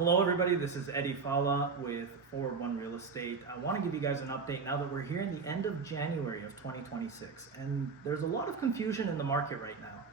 Hello everybody, this is Eddie Fala with Forward One Real Estate. I want to give you guys an update now that we're here in the end of January of 2026, and there's a lot of confusion in the market right now.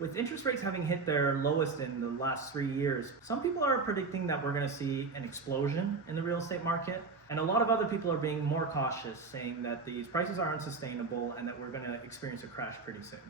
With interest rates having hit their lowest in the last 3 years, some people are predicting that we're going to see an explosion in the real estate market, and a lot of other people are being more cautious, saying that these prices are unsustainable and that we're going to experience a crash pretty soon.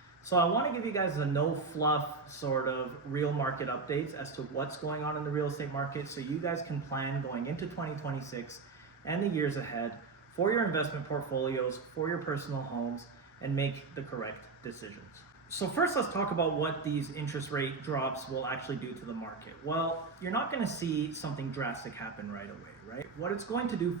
So I want to give you guys a no fluff sort of real market updates as to what's going on in the real estate market so you guys can plan going into 2026 and the years ahead for your investment portfolios, for your personal homes, and make the correct decisions. So first, let's talk about what these interest rate drops will actually do to the market. Well, you're not going to see something drastic happen right away, right? What it's going to do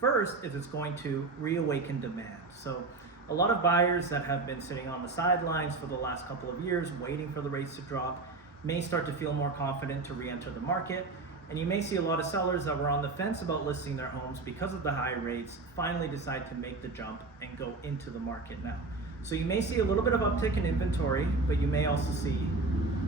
first is it's going to reawaken demand. So a lot of buyers that have been sitting on the sidelines for the last couple of years waiting for the rates to drop may start to feel more confident to re-enter the market, and you may see a lot of sellers that were on the fence about listing their homes because of the high rates finally decide to make the jump and go into the market now. So you may see a little bit of uptick in inventory, but you may also see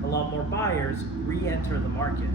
a lot more buyers re-enter the market.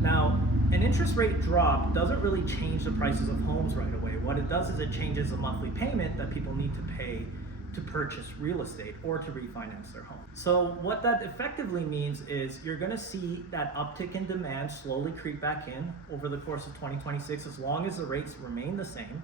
Now, an interest rate drop doesn't really change the prices of homes right away. What it does is it changes the monthly payment that people need to pay to purchase real estate or to refinance their home. So what that effectively means is you're going to see that uptick in demand slowly creep back in over the course of 2026 as long as the rates remain the same.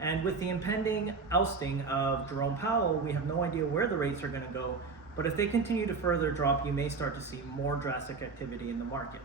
And with the impending ousting of Jerome Powell, we have no idea where the rates are going to go, but if they continue to further drop, you may start to see more drastic activity in the market.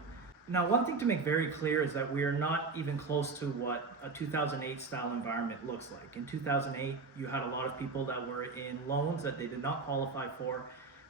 Now, one thing to make very clear is that we are not even close to what a 2008 style environment looks like. In 2008, you had a lot of people that were in loans that they did not qualify for,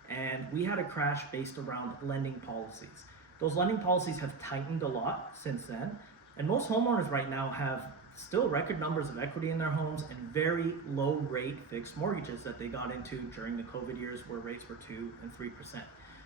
and we had a crash based around lending policies. Those lending policies have tightened a lot since then, and most homeowners right now have still record numbers of equity in their homes and very low rate fixed mortgages that they got into during the COVID years where rates were 2 and 3%.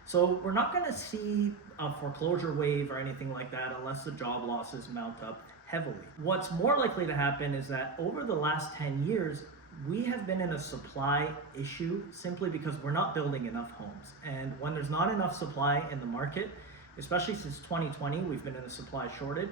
So we're not going to see a foreclosure wave or anything like that unless the job losses mount up heavily. What's more likely to happen is that over the last 10 years, we have been in a supply issue simply because we're not building enough homes. And when there's not enough supply in the market, especially since 2020, we've been in a supply shortage.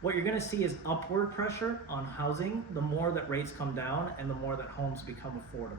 What you're going to see is upward pressure on housing the more that rates come down and the more that homes become affordable.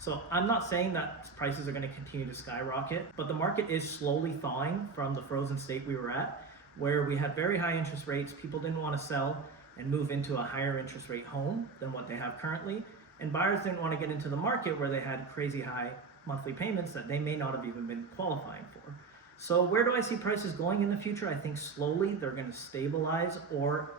So I'm not saying that prices are going to continue to skyrocket, but the market is slowly thawing from the frozen state we were at, where we had very high interest rates, people didn't want to sell and move into a higher interest rate home than what they have currently, and buyers didn't want to get into the market where they had crazy high monthly payments that they may not have even been qualifying for. So where do I see prices going in the future? I think slowly they're going to stabilize or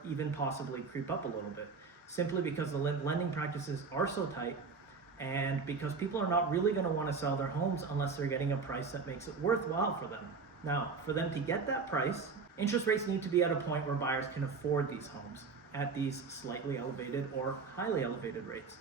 even possibly creep up a little bit, simply because the lending practices are so tight and because people are not really going to want to sell their homes unless they're getting a price that makes it worthwhile for them. Now, for them to get that price, interest rates need to be at a point where buyers can afford these homes at these slightly elevated or highly elevated rates.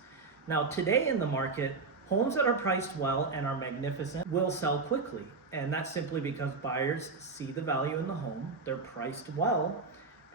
Now, today in the market, homes that are priced well and are magnificent will sell quickly. And that's simply because buyers see the value in the home, they're priced well,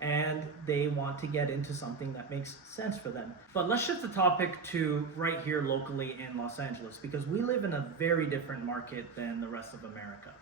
and they want to get into something that makes sense for them. But let's shift the topic to right here locally in Los Angeles, because we live in a very different market than the rest of America.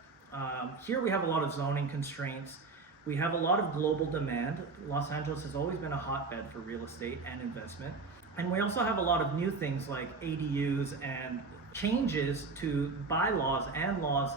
Here we have a lot of zoning constraints. We have a lot of global demand. Los Angeles has always been a hotbed for real estate and investment. And we also have a lot of new things like ADUs and changes to bylaws and laws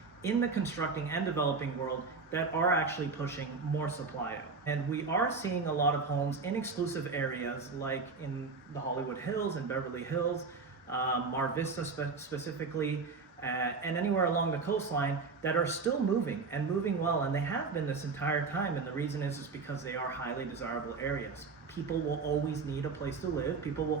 in the constructing and developing world that are actually pushing more supply out. And we are seeing a lot of homes in exclusive areas like in the Hollywood Hills and Beverly Hills, Mar Vista specifically, and anywhere along the coastline that are still moving and moving well, and they have been this entire time, and the reason is because they are highly desirable areas. People will always need a place to live, people will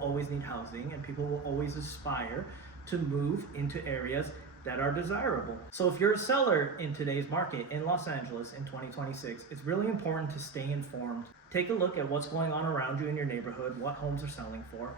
always need housing, and people will always aspire to move into areas that are desirable. So if you're a seller in today's market in Los Angeles in 2026, it's really important to stay informed. Take a look at what's going on around you in your neighborhood, what homes are selling for,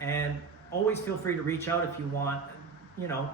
and always feel free to reach out if you want,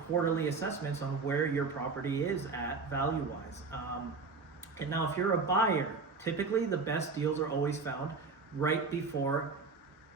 quarterly assessments on where your property is at value-wise. And now if you're a buyer, typically the best deals are always found right before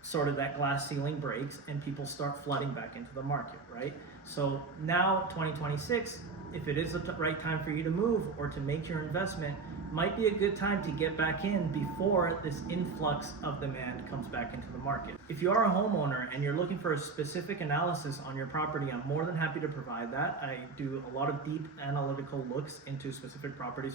sort of that glass ceiling breaks and people start flooding back into the market, right? So now 2026, if it is the right time for you to move or to make your investment, might be a good time to get back in before this influx of demand comes back into the market. If you are a homeowner and you're looking for a specific analysis on your property, I'm more than happy to provide that. I do a lot of deep analytical looks into specific properties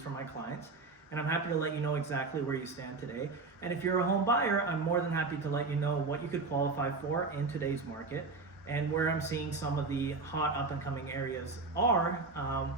for my clients, and I'm happy to let you know exactly where you stand today. And if you're a home buyer, I'm more than happy to let you know what you could qualify for in today's market and where I'm seeing some of the hot up and coming areas are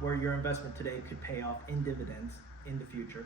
where your investment today could pay off in dividends in the future.